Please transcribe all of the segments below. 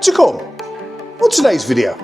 to come on today's video.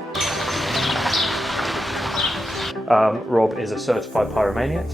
Rob is a certified pyromaniac.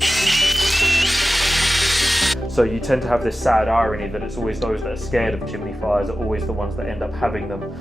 So you tend to have this sad irony that it's always those that are scared of chimney fires are always the ones that end up having them.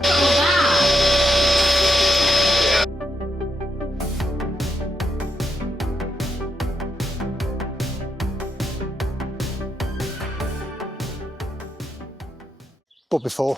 But before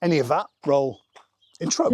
any of that, roll intro.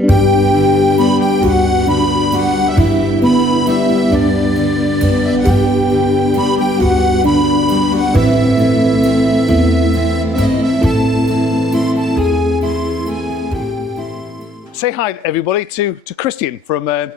Say hi, everybody, to Kristian from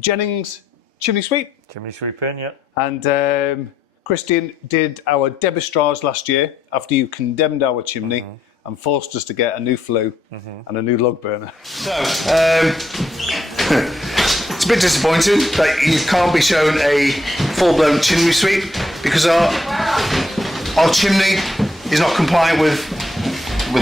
Jennings Chimney Sweep. Chimney sweeping, yeah. And Kristian did our debistrage last year after you condemned our chimney and forced us to get a new flue and a new log burner. So, it's a bit disappointing that you can't be shown a full-blown chimney sweep because our chimney is not compliant with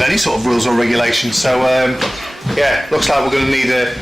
any sort of rules or regulations. So, yeah, looks like we're going to need a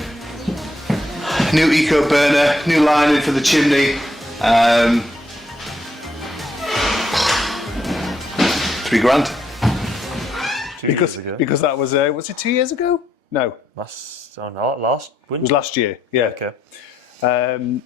new eco burner, new lining for the chimney. £3,000. Because that was it 2 years ago? No. Last winter? It was last year, yeah. Okay.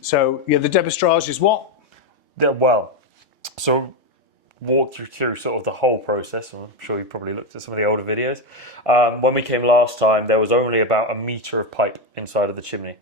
So yeah, the debistrage is what? So walked you through sort of the whole process. I'm sure you probably looked at some of the older videos. When we came last time, there was only about 1 metre of pipe inside of the chimney.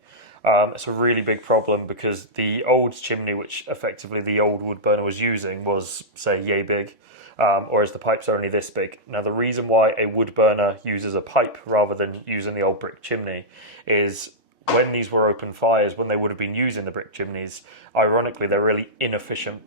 It's a really big problem because the old chimney, which effectively the old wood burner was using, was, say, yay big. Whereas the pipe's only this big. Now, the reason why a wood burner uses a pipe rather than using the old brick chimney is when these were open fires, when they would have been using the brick chimneys, ironically, they're really inefficient,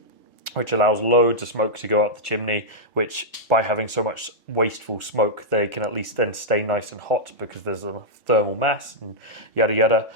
which allows loads of smoke to go up the chimney, which by having so much wasteful smoke, they can at least then stay nice and hot because there's a thermal mass and yada yada.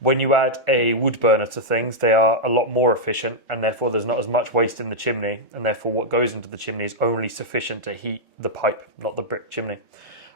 When you add a wood burner to things, they are a lot more efficient and therefore there's not as much waste in the chimney and therefore what goes into the chimney is only sufficient to heat the pipe, not the brick chimney.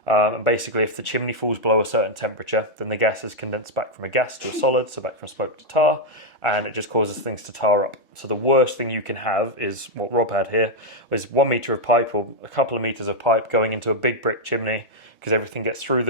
And basically if the chimney falls below a certain temperature, then the gas is condensed back from a gas to a solid, so back from smoke to tar, and it just causes things to tar up. So the worst thing you can have is what Rob had here, was 1 metre of pipe or a couple of metres of pipe going into a big brick chimney because everything gets through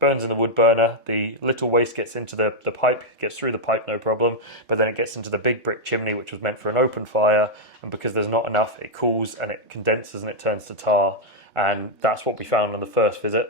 burns in the wood burner, the little waste gets into the pipe, gets through the pipe, no problem, but then it gets into the big brick chimney, which was meant for an open fire, and because there's not enough, it cools and it condenses and it turns to tar, and that's what we found on the first visit.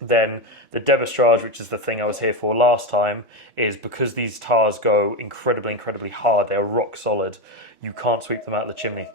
Then the debistrage, which is the thing I was here for last time, is because these tars go incredibly, incredibly hard, they are rock solid, you can't sweep them out of the chimney.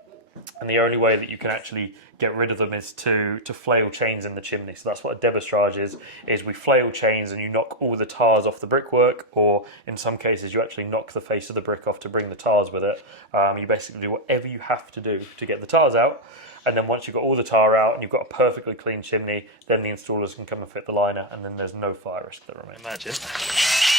And the only way that you can actually get rid of them is to flail chains in the chimney. So that's what a debistrage is we flail chains and you knock all the tars off the brickwork, or in some cases you actually knock the face of the brick off to bring the tars with it. You basically do whatever you have to do to get the tars out, and then once you've got all the tar out and you've got a perfectly clean chimney, then the installers can come and fit the liner, and then there's no fire risk that remains. Imagine.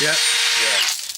Yeah.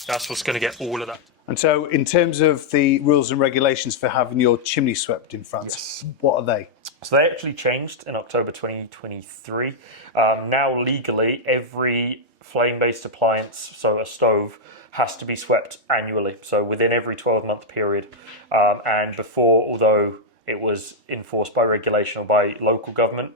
That's what's going to get all of that. And so in terms of the rules and regulations for having your chimney swept in France, what are they? So they actually changed in October 2023. Now legally, every flame-based appliance, so a stove, has to be swept annually, so within every 12-month period. And before, although it was enforced by regulation or by local government,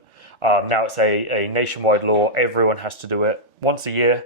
now it's a nationwide law. Everyone has to do it once a year.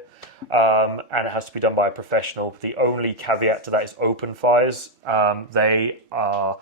And it has to be done by a professional. The only caveat to that is open fires. They're now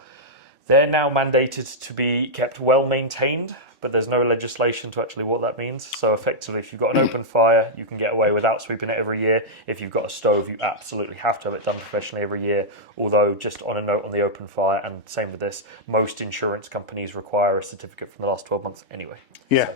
mandated to be kept well maintained, but there's no legislation to actually what that means. So effectively, if you've got an open fire, you can get away without sweeping it every year. If you've got a stove, you absolutely have to have it done professionally every year. Although, just on a note on the open fire, and same with this, most insurance companies require a certificate from the last 12 months anyway. Yeah. So.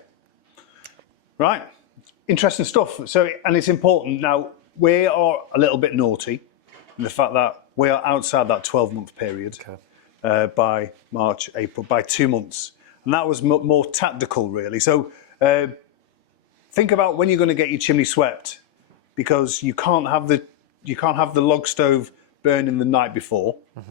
Right. Interesting stuff. So, and it's important. Now, we are a little bit naughty in the fact that we are outside that 12-month period by March, April, by 2 months. And that was more tactical, really. So think about when you're going to get your chimney swept, because you can't have the log stove burning the night before,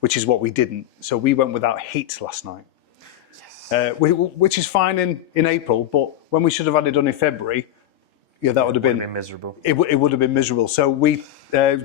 which is what we didn't. So we went without heat last night. which is fine in April, but when we should have had it done in February, yeah, that would have been miserable. It would have been miserable. So we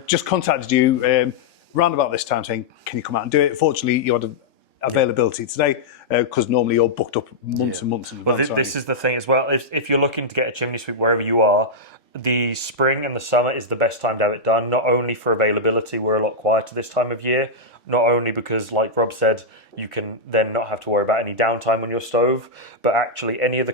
just contacted you round about this time saying, can you come out and do it? Fortunately, you had availability today because normally you're booked up months and months in advance. Well, this is the thing as well. If you're looking to get a chimney sweep wherever you are, the spring and the summer is the best time to have it done. Not only for availability, we're a lot quieter this time of year. Not only because, like Rob said, you can then not have to worry about any downtime on your stove, but actually any of the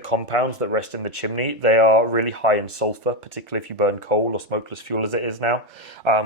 compounds that rest in the chimney, they are really high in sulfur, particularly if you burn coal or smokeless fuel as it is now.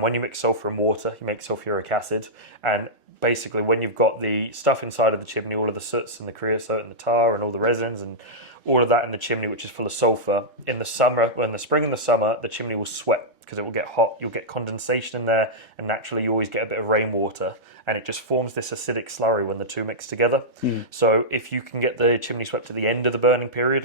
When you mix sulfur and water, you make sulfuric acid, and basically when you've got the stuff inside of the chimney, all of the soots and the creosote and the tar and all the resins and all of that in the chimney, which is full of sulfur, in the summer, when the spring and the summer, the chimney will sweat because it will get hot, you'll get condensation in there, and naturally you always get a bit of rainwater, and it just forms this acidic slurry when the two mix together. So if you can get the chimney swept at the end of the burning period,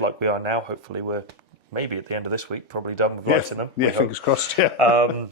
like we are now, hopefully we're maybe at the end of this week, probably done with lighting them. Yeah, fingers crossed, yeah.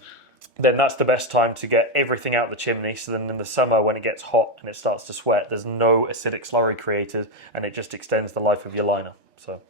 Then that's the best time to get everything out the chimney. So then in the summer, when it gets hot and it starts to sweat, there's no acidic slurry created, and it just extends the life of your liner. So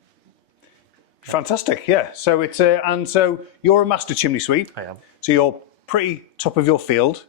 fantastic, yeah. So it's and so you're a master chimney sweep. I am. So you're pretty top of your field,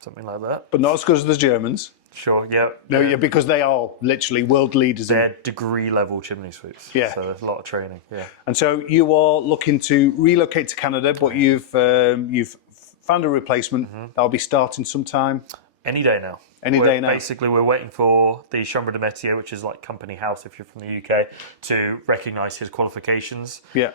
Something like that. but not as good as the Germans. Sure, yeah. No, yeah, because they are literally world leaders. They're degree level chimney sweeps. Yeah. So there's a lot of training, yeah. And so you are looking to relocate to Canada, but you've found a replacement. That'll be starting sometime. Any day now. Any day now. Basically, we're waiting for the Chambre de Métier, which is like company house if you're from the UK, to recognise his qualifications. Yeah.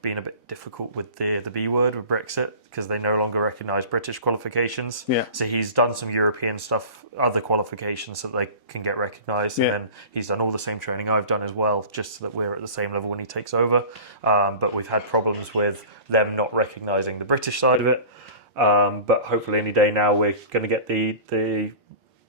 Being a bit difficult with the B word with Brexit because they no longer recognise British qualifications. Yeah. So he's done some European stuff, other qualifications so that they can get recognised. Yeah. And then he's done all the same training I've done as well, just so that we're at the same level when he takes over. But we've had problems with them not recognising the British side of it. But hopefully any day now we're going to get the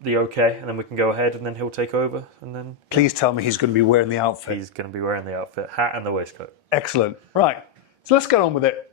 okay, and then we can go ahead, and then he'll take over, and then Please tell me he's going to be wearing the outfit. he's going to be wearing the outfit, hat and the waistcoat. Excellent. Right. So let's get on with it.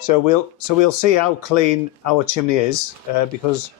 So we'll see how clean our chimney is because,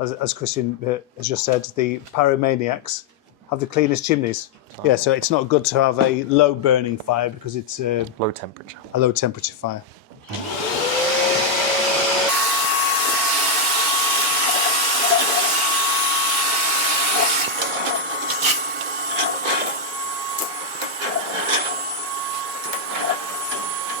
as Kristian has just said, the pyromaniacs have the cleanest chimneys. Yeah, so it's not good to have a low burning fire because it's Low temperature. a low temperature fire.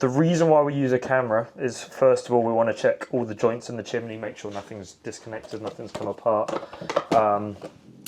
The reason why we use a camera is, first of all, we want to check all the joints in the chimney, make sure nothing's disconnected, nothing's come apart,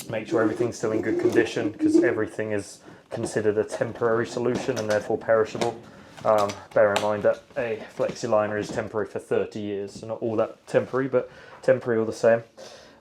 make sure everything's still in good condition, because everything is considered a temporary solution and therefore perishable. Bear in mind that a flexi liner is temporary for 30 years, so not all that temporary, but temporary all the same.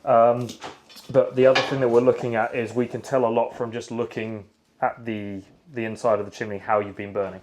But the other thing that we're looking at is we can tell a lot from just looking at the inside of the chimney how you've been burning.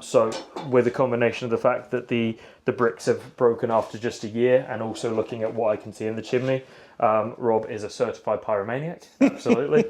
So with a combination of the fact that the bricks have broken after just a year, and also looking at what I can see in the chimney, Rob is a certified pyromaniac, absolutely,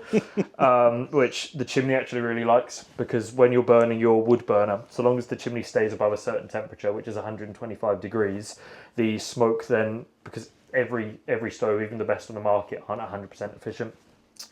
which the chimney actually really likes, because when you're burning your wood burner, so long as the chimney stays above a certain temperature, which is 125 degrees, the smoke then, because every stove, even the best on the market, aren't 100% efficient.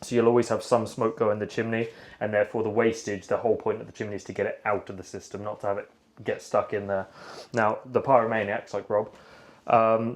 So you'll always have some smoke go in the chimney, and therefore the wastage, the whole point of the chimney is to get it out of the system, not to have it get stuck in there. Now, the pyromaniacs, like Rob,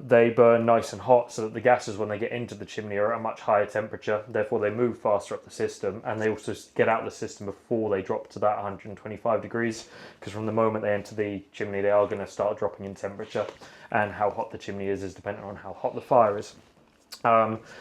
they burn nice and hot, so that the gases, when they get into the chimney, are at a much higher temperature, therefore they move faster up the system, and they also get out of the system before they drop to that 125 degrees, because from the moment they enter the chimney, they are going to start dropping in temperature, and how hot the chimney is dependent on how hot the fire is.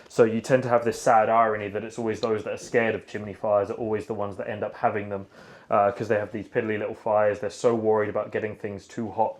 So you tend to have this sad irony that it's always those that are scared of chimney fires are always the ones that end up having them, because they have these piddly little fires. They're so worried about getting things too hot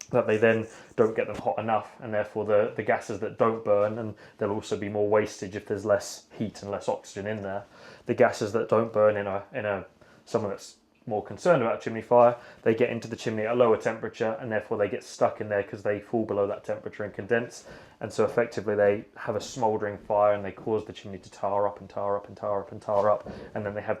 that they then don't get them hot enough, and therefore the gases that don't burn, and there'll also be more wastage if there's less heat and less oxygen in there. The gases that don't burn in a someone that's more concerned about chimney fire, they get into the chimney at a lower temperature, and therefore they get stuck in there because they fall below that temperature and condense. And so effectively they have a smouldering fire, and they cause the chimney to tar up and tar up and tar up and tar up, and then they have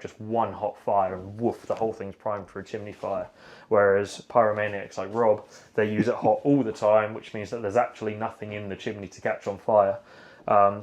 just one hot fire, and woof, the whole thing's primed for a chimney fire. Whereas pyromaniacs like Rob, they use it hot all the time, which means that there's actually nothing in the chimney to catch on fire.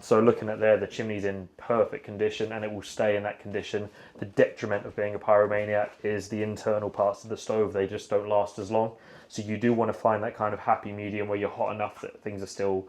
So looking at there, the chimney's in perfect condition, and it will stay in that condition. The detriment of being a pyromaniac is the internal parts of the stove. They just don't last as long. So you do want to find that kind of happy medium where you're hot enough that things are still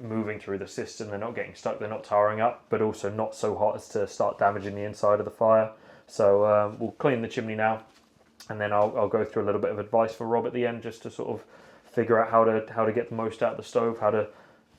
moving through the system. They're not getting stuck, they're not tarring up, but also not so hot as to start damaging the inside of the fire. So we'll clean the chimney now, and then I'll go through a little bit of advice for Rob at the end, just to sort of figure out how to get the most out of the stove, how to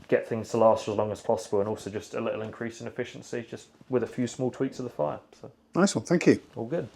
get things to last for as long as possible, and also just a little increase in efficiency, just with a few small tweaks of the fire. So Nice one, thank you. all good.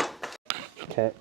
Okay.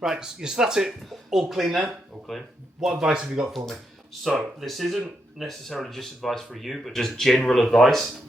Right, so that's it, all clean now. All clean. What advice have you got for me? So this isn't necessarily just advice for you, but just general advice.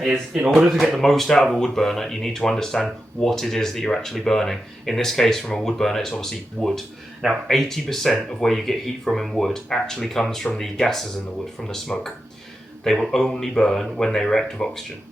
Is in order to get the most out of a wood burner, you need to understand what it is that you're actually burning. In this case, from a wood burner, it's obviously wood. Now, 80% of where you get heat from in wood actually comes from the gases in the wood, from the smoke. They will only burn when they react with oxygen.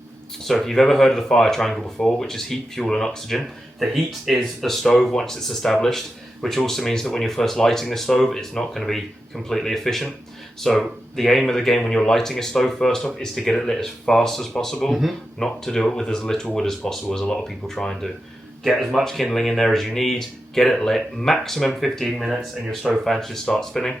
So if you've ever heard of the fire triangle before, which is heat, fuel and oxygen, the heat is the stove once it's established, which also means that when you're first lighting the stove, it's not going to be completely efficient. So the aim of the game when you're lighting a stove, first off, is to get it lit as fast as possible, not to do it with as little wood as possible, as a lot of people try and do. Get as much kindling in there as you need, get it lit, maximum 15 minutes, and your stove fan should start spinning.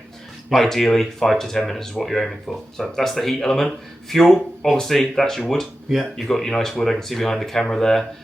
Ideally, 5 to 10 minutes is what you're aiming for. So that's the heat element. Fuel, obviously, that's your wood. Yeah. You've got your nice wood, I can see behind the camera there.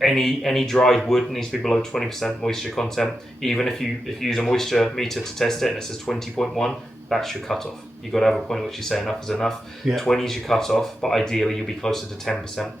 Any dried wood needs to be below 20% moisture content. Even if you use a moisture meter to test it and it says 20.1, that's your cutoff. You've got to have a point at which you say enough is enough. Yeah. 20 is your cutoff, but ideally you'll be closer to 10%.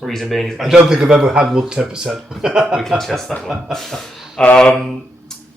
Reason being is I don't think I've ever had wood 10%. we can test that one.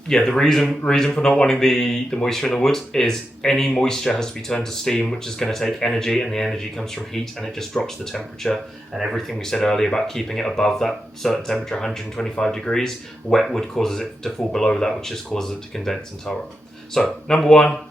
Yeah, the reason for not wanting the moisture in the wood is any moisture has to be turned to steam, which is going to take energy, and the energy comes from heat, and it just drops the temperature. And everything we said earlier about keeping it above that certain temperature, 125 degrees, wet wood causes it to fall below that, which just causes it to condense and tar up. So, number one,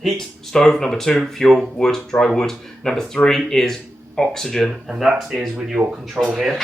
heat, stove. Number two, fuel, wood, dry wood. Number three is oxygen, and that is with your control here.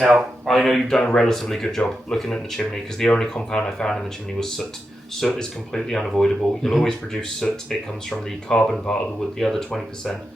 Now, I know you've done a relatively good job looking at the chimney, because the only compound I found in the chimney was soot. Soot is completely unavoidable. You'll always produce soot. It comes from the carbon part of the wood, the other 20%.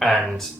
And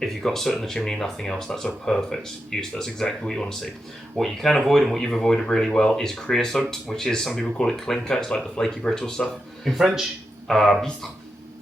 if you've got soot in the chimney, nothing else, that's a perfect use. That's exactly what you want to see. What you can avoid, and what you've avoided really well, is creosote, which is, some people call it clinker. It's like the flaky brittle stuff. In French? Bistre,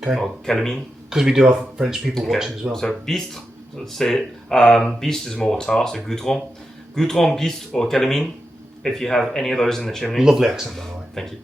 Okay. or calamine. Because we do have French people watching as well. So bistre, let's say it. Bistre is mortar, so goudron. Goudron, bistre, or calamine. If you have any of those in the chimney. Lovely accent, by the way. Thank you.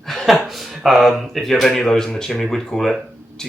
If you have any of those in the chimney, we'd call it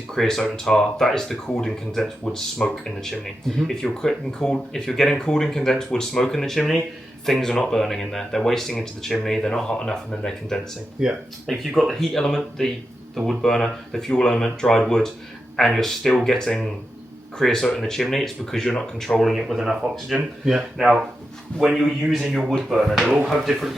creosote and tar. That is the cooled and condensed wood smoke in the chimney. If you're getting cooled and condensed wood smoke in the chimney, things are not burning in there. They're wasting into the chimney. They're not hot enough, and then they're condensing. Yeah. If you've got the heat element, the wood burner, the fuel element, dried wood, and you're still getting creosote in the chimney, it's because you're not controlling it with enough oxygen. Yeah. Now, when you're using your wood burner, they'll all have different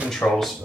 controls.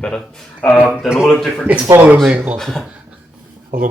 Better. They'll all have different It's controls. following me. Hold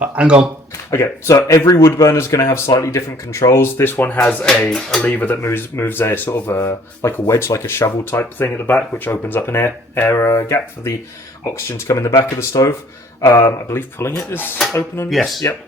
on. Hang on. Okay, so every wood burner is going to have slightly different controls. This one has a lever that moves a sort of like a wedge, like a shovel type thing at the back, which opens up an air gap for the oxygen to come in the back of the stove. I believe pulling it is open on Yes. Yep.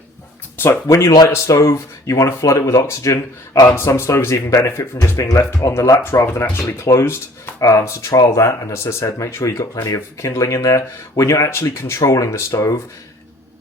So when you light a stove, you want to flood it with oxygen. Some stoves even benefit from just being left on the latch rather than actually closed. So trial that, and as I said, make sure you've got plenty of kindling in there. When you're actually controlling the stove,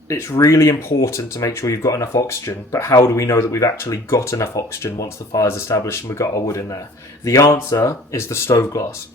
it's really important to make sure you've got enough oxygen. But how do we know that we've actually got enough oxygen once the fire's established and we've got our wood in there? The answer is the stove glass.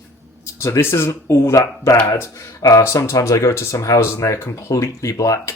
So this isn't all that bad. Sometimes I go to some houses and they're completely black,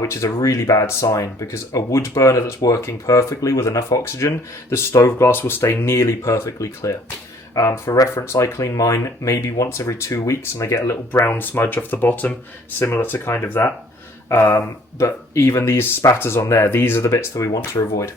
which is a really bad sign, because a wood burner that's working perfectly with enough oxygen, the stove glass will stay nearly perfectly clear. For reference, I clean mine maybe once every 2 weeks, and I get a little brown smudge off the bottom, similar to kind of that. But even these spatters on there, these are the bits that we want to avoid.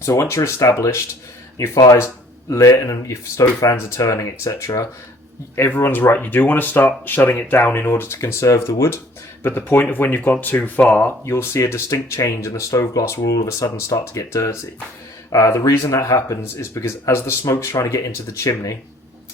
So once you're established, your fire's lit and your stove fans are turning, etc., everyone's right. You do want to start shutting it down in order to conserve the wood. But the point of when you've gone too far, you'll see a distinct change and the stove glass will all of a sudden start to get dirty. The reason that happens is because as the smoke's trying to get into the chimney,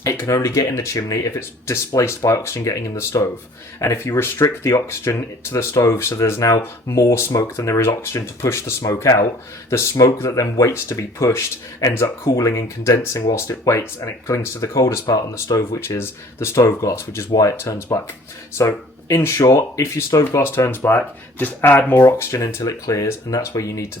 it can only get in the chimney if it's displaced by oxygen getting in the stove. And if you restrict the oxygen to the stove so there's now more smoke than there is oxygen to push the smoke out, the smoke that then waits to be pushed ends up cooling and condensing whilst it waits, and it clings to the coldest part on the stove, which is the stove glass, which is why it turns black. So in short, if your stove glass turns black, just add more oxygen until it clears, and that's where you need to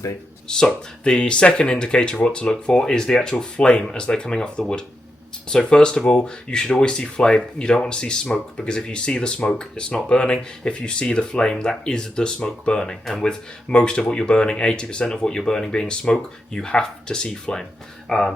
be. So the second indicator of what to look for is the actual flame as they're coming off the wood. So first of all, you should always see flame. You don't want to see smoke, because if you see the smoke, it's not burning. If you see the flame, that is the smoke burning. And with most of what you're burning, 80% of what you're burning being smoke, you have to see flame.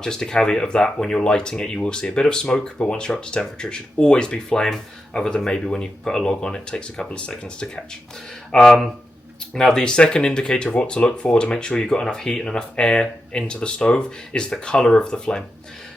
Just a caveat of that, when you're lighting it, you will see a bit of smoke, but once you're up to temperature, it should always be flame, other than maybe when you put a log on, it takes a couple of seconds to catch. Now, the second indicator of what to look for to make sure you've got enough heat and enough air into the stove is the colour of the flame.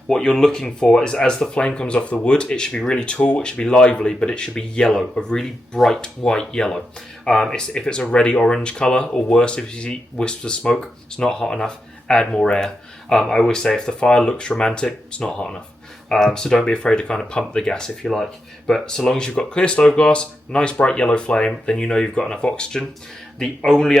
What you're looking for is, as the flame comes off the wood, it should be really tall, it should be lively, but it should be yellow, a really bright white yellow. If it's a reddy orange colour, or worse, if you see wisps of smoke, it's not hot enough, add more air. I always say if the fire looks romantic, it's not hot enough. So don't be afraid to kind of pump the gas if you like. But so long as you've got clear stove glass, nice bright yellow flame, then you know you've got enough oxygen. The only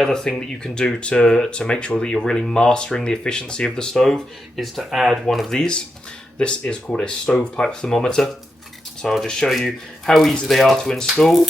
other thing that you can do to make sure that you're really mastering the efficiency of the stove is to add one of these. This is called a stovepipe thermometer. So I'll just show you how easy they are to install.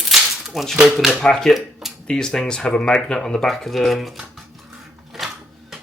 Once you open the packet, these things have a magnet on the back of them,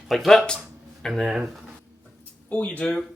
like that. And then all you do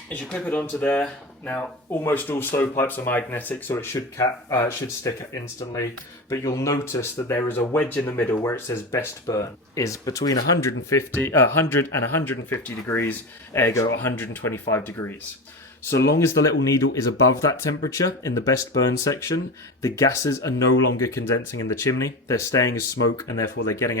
is you clip it onto there. Now, almost all stovepipes are magnetic, so it should stick instantly. But you'll notice that there is a wedge in the middle where it says best burn. Is between 100 and 150 degrees, ergo 125 degrees. So long as the little needle is above that temperature in the best burn section, the gases are no longer condensing in the chimney. They're staying as smoke, and therefore they're getting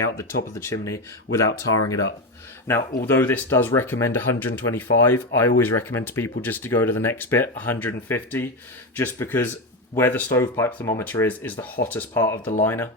out the top of the chimney without tarring it up. Now, although this does recommend 125, I always recommend to people just to go to the next bit, 150, just because where the stovepipe thermometer is the hottest part of the liner,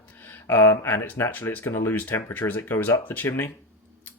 and it's going to lose temperature as it goes up the chimney.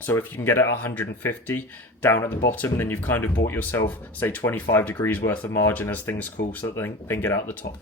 So if you can get it at 150 down at the bottom, then you've kind of bought yourself, say, 25 degrees worth of margin as things cool, so that they then get out the top.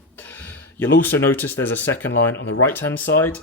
You'll also notice there's a second line on the right-hand side,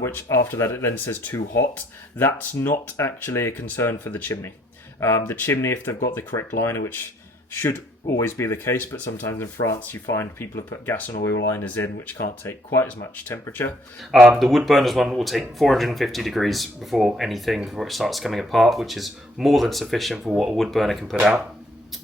which after that it then says too hot. That's not actually a concern for the chimney. The chimney, if they've got the correct liner, which should always be the case, but sometimes in France you find people have put gas and oil liners in which can't take quite as much temperature. The wood burners one will take 450 degrees before it starts coming apart, which is more than sufficient for what a wood burner can put out.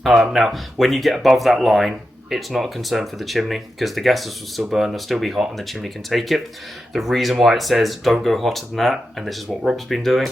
Now, when you get above that line, it's not a concern for the chimney, because the gases will still burn, they'll still be hot, and the chimney can take it. The reason why it says don't go hotter than that, and this is what Rob's been doing,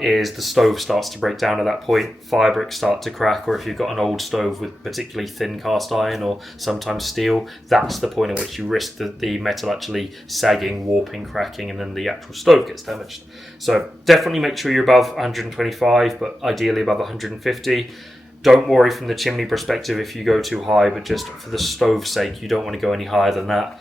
is the stove starts to break down at that point, fire bricks start to crack, or if you've got an old stove with particularly thin cast iron or sometimes steel, that's the point at which you risk the metal actually sagging, warping, cracking, and then the actual stove gets damaged. So definitely make sure you're above 125, but ideally above 150. Don't worry from the chimney perspective if you go too high, but just for the stove's sake, you don't want to go any higher than that.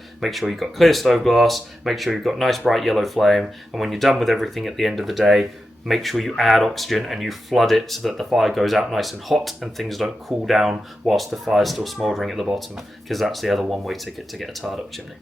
Make sure you've got clear stove glass, make sure you've got nice bright yellow flame, and when you're done with everything at the end of the day, make sure you add oxygen and you flood it so that the fire goes out nice and hot and things don't cool down whilst the fire's still smouldering at the bottom, because that's the other one-way ticket to get a tarred up chimney.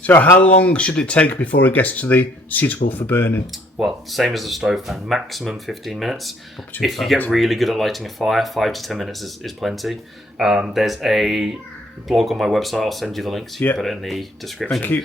So how long should it take before it gets to the suitable for burning? Well, same as the stove fan, maximum 15 minutes. If you get really good at lighting a fire, 5 to 10 minutes is plenty. There's a blog on my website, I'll send you the links, you can put it in the description. Thank you.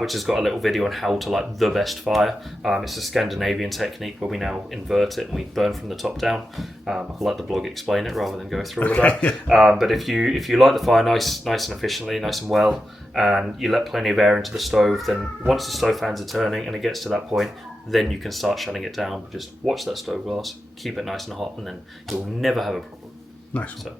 Which has got a little video on how to light the best fire. It's a Scandinavian technique where we now invert it and we burn from the top down. I'll let the blog explain it rather than go through all of that. But if you light the fire nice and efficiently, nice and well, and you let plenty of air into the stove, then once the stove fans are turning and it gets to that point, then you can start shutting it down. Just watch that stove glass, keep it nice and hot, and then you'll never have a problem. Nice one.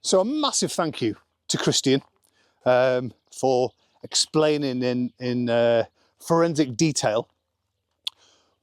So a massive thank you to Kristian for explaining in forensic detail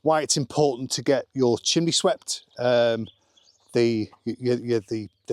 why it's important to get your chimney swept, the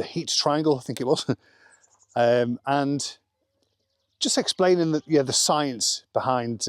heat triangle, I think it was, and just explaining the science behind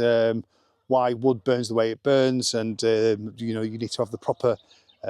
why wood burns the way it burns, and you need to have the proper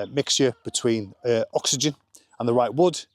mixture between oxygen and the right wood.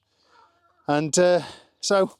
And so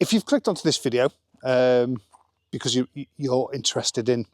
if you've clicked onto this video because you're interested in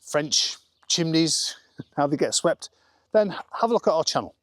French chimneys, how they get swept, then have a look at our channel.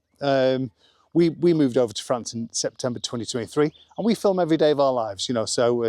We moved over to France in September 2023, and we film every day of our lives, so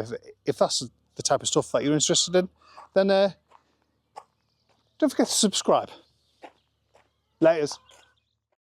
if that's the type of stuff that you're interested in, then don't forget to subscribe. Laters.